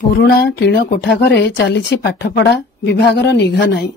पुरुणा टीण कोठा घरे चली पाठपढ़ा विभागर निघा नाई।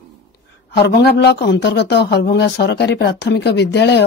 हरभंगा ब्लॉक अंतर्गत हरभंगा सरकारी प्राथमिक विद्यालय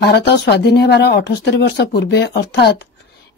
भारत स्वाधीन होबार 78 वर्ष पूर्वे अर्थात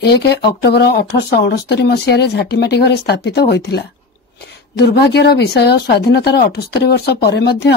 1 अक्टोबर 1869 मसीह झाटीमाटी घरे स्थापित होइथिला। दुर्भाग्यर विषय स्वाधीनतार 78 वर्ष परे मध्य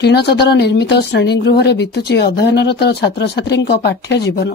टीण चदर निर्मित श्रेणीगृह बितुची अध्ययनरत छात्र छात्री पाठ्य जीवन।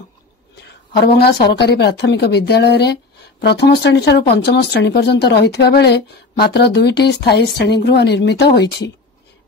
हरभंगा सरकारी प्राथमिक विद्यालय प्रथम श्रेणी ठारू पंचम श्रेणी पर्यंत रहिथिबा बेले मात्र 2टी स्थायी श्रेणीगृह निर्मित होईछि।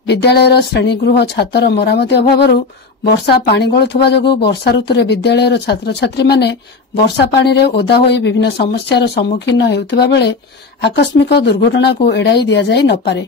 विद्यालयर श्रेणीगृह छातर मरामती अभावरू वर्षा पानी गळुथुबा जोगु वर्षा ऋतुरे विद्यालयर छात्र छात्री माने वर्षा पानी रे ओदा होई विभिन्न समस्यार सम्मुखीन हेउथुबा बेले आकस्मिक दुर्घटना को एड़ाई दिया जाई न पारे।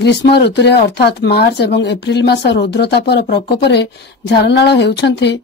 ग्रीष्म ऋतुरे अर्थात मार्च एवं एप्रिल मास रौद्रतापर प्रकोपरे झारनाळ हेउछन्ति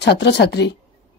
छात्र छात्री।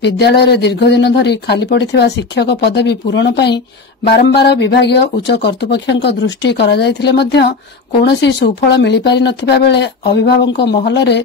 विद्यालय दीर्घदिन धरी खाली पड़िथिबा शिक्षक पदवी पूरण पई बारंबार विभागीय उच्च कर्तृपक्षक दृष्टि करा जायथिले मध्य कोनोसी सुफल मिली पारि नथिबा बेले अभिभावक महलरे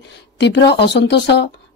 तीव्र असंतोष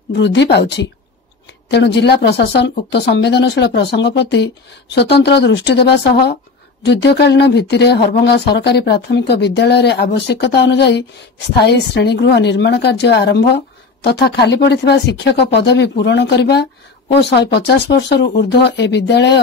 वृद्धि पाउछि। तेणु जिला प्रशासन उक्त संवेदनशील प्रसंग प्रति स्वतंत्र दृष्टि देबा सह युद्धकालीन भित्तिरे हरभंगा सरकारी प्राथमिक विद्यालय आवश्यकता अनुसार स्थायी श्रेणीगृह निर्माण कार्य आरंभ तथा खाली पड़िथिबा शिक्षक पदवी पूरण करबा और 150 वर्षरू ऊर्ध्व ए विद्यालय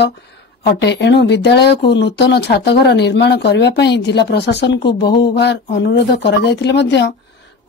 अटे। एणु विद्यालय को नूतन छातघर निर्माण करबा पई जिला प्रशासन को बहुबार अनुरोध करा जायथिले मध्य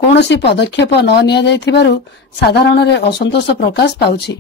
कोनोसी पदक्षेप न निया जायथिबारु साधारण रे असंतोष प्रकाश पाउछि।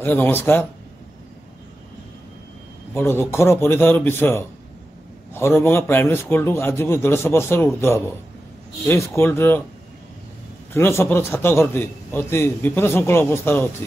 नमस्कार। बड़ दुखर परितार विषय हरभंगा प्राइमरी स्कूल आज को 150 वर्ष ऊर्ध्व हम ए स्कूल टीण छपर छात घरटी अति विपदसंकुल अवस्था अच्छी।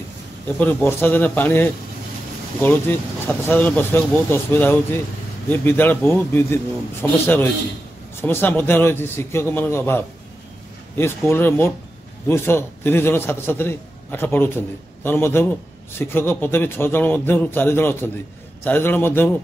एपरी वर्षा दिने पानी गलुची छात्र छात्री बसवाक बहुत असुविधा होची। ये विद्यालय बहुत समस्या रही समस्या मध्य रही शिक्षक मान अभाव। ये स्कूल मोट 230 जन छात्र छात्री पाठ पढ़ुंट तन्मध्य शिक्षक पदवी 6 जन मध्य 4 जन अच्छा 4 जन मध्य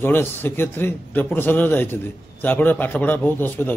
जड़े शिक्षयित्री डेपुटेसन जाइए जहाँफल पाठपढ़ा बहुत असुविधा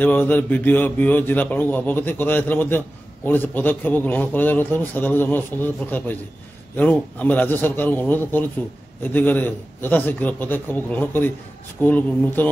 हो बीडीओ बीओ जिलापाल को अवगति कौन पदक्षेप ग्रहण कर साधारण जन असंतोष प्रकाश पाई। एणु आम राज्य सरकार को अनुरोध करुचु ए दिगरे यथाशीघ्र पदक्षेप ग्रहण कर स्कूल नूतन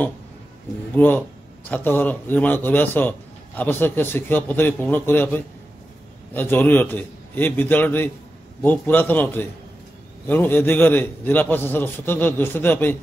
गृह छातघर निर्माण करने सह आवश्यक शिक्षक पदवी पूर्ण करने जरूरी अटे। ये विद्यालय बहुत पुरातन अटे। एणु ए दिगरे जिला प्रशासन स्वतंत्र दृष्टि देवाई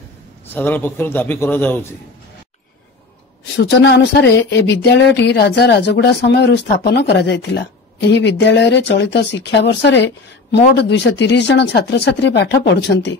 साधारण पक्षर दाबी करा जाउछि। सूचना अनुसार ए विद्यालयटी राजा राजगुड़ा समय स्थापन करा जायतिला। एही विद्यालय रे चलित शिक्षा वर्ष रे मोट 230 जन छात्र छात्री पाठ पढ़ुछंती।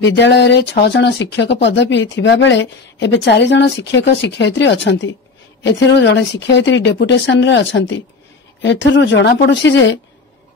विद्यालय रे 6 जन शिक्षक पदवी थिबा बेले एबे 4 जन शिक्षक शिक्षयित्री अछंती। एथिरु जने शिक्षयित्री डेपुटेशन रे अछंती। एथिरु जणा पडुछि जे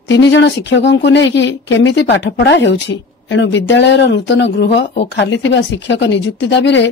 3 जन शिक्षकଙ୍କୁ नेकी केमिति पाठ पढ़ा हेउछि। एणु विद्यालयर नूतन गृह और खाली थिबा शिक्षक नियुक्ति दाबी रे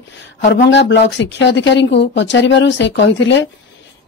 हरभंगा ब्लॉक शिक्षा अधिकारी को पचारिबारु से कहिथिले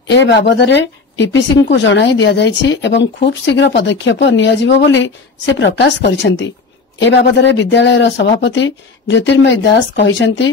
ए बाबदरे टीपीसी को जणाई दिया जायछि एवं खूब शीघ्र पदक्षेप नियाजिबो बोली से प्रकाश करिसेंती। ए बाबदरे विद्यालयर सभापति ज्योतिर्मय दास कहिसेंती।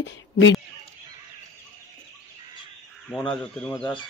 मो ना ज्योतिर्मय दास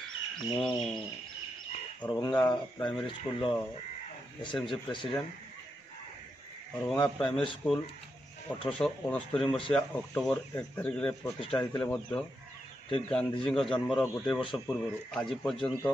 मो Harbhanga primary school SMC president. Harbhanga primary school 1869 मसीहा अक्टोबर 1 तारिख में प्रतिष्ठा होते ठीक गांधीजी जन्मर गोटे वर्ष पूर्व आज पर्यंत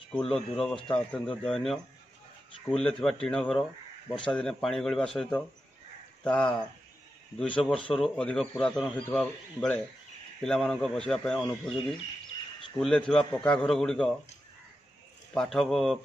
स्कूल दुरवस्था अत्यंत दयनीय। स्कूल थी टीण घर वर्षा दिने पानी गलवा सहित ता 200 वर्षर अधिक पुरातन होता बेले पिला बसवाई अनुपयोगी। स्कूल थी पक्का घर गुड़िक पाठ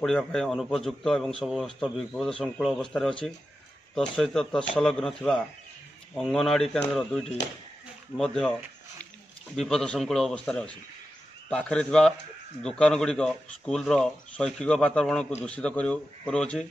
पढ़ाई अनुपयुक्त और समस्त विपद संकुल अवस्था अच्छी। तत्सहित तत्सलग्न थिबा अंगनवाड़ी केन्द्र 2टी मध्य विपद संकुल अवस्था अच्छी। पाखरे थिबा दुकान गुड़िक स्कूल शैक्षिक वातावरण को दूषित करुच्ची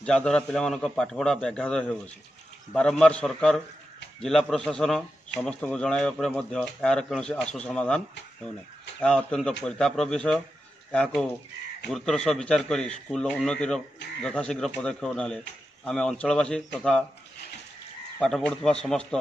जहाद्वारा पिला पाठपढ़ा व्याघात होउछि। बारंबार सरकार जिला प्रशासन समस्त को जणाइबा परे मध्य यार कौनसी आशु समाधान होना यह अत्यंत परितापर विषय। यहाँ गुरुतर सह विचार कर स्कूल उन्नतिर यथाशीघ्र पदक्षेप नाले आम अंचलवासी तथा पाठ पढ़ुवा समस्त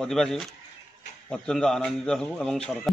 आदिवासी अत्यंत आनंदित हो एवं सरकार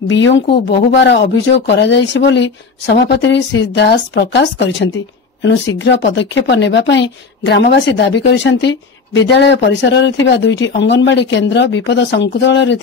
बीओ को बहुबार अभियोग करा जायछि बोली सभापति श्री दास प्रकाश करिसेंती। एणु शीघ्र पदक्षेप नेबा पई ग्रामवासी दाबी करिसेंती। विद्यालय परिसर में 2टी अंगनवाड़ी केन्द्र विपद संकुल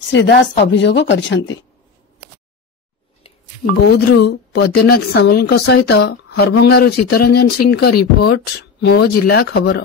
श्री दास अभियोग कर बौद्धरू पद्यनाथ सामल सहित हरभंगारू चित्तरंजन सिंह रिपोर्ट मो जिला खबर।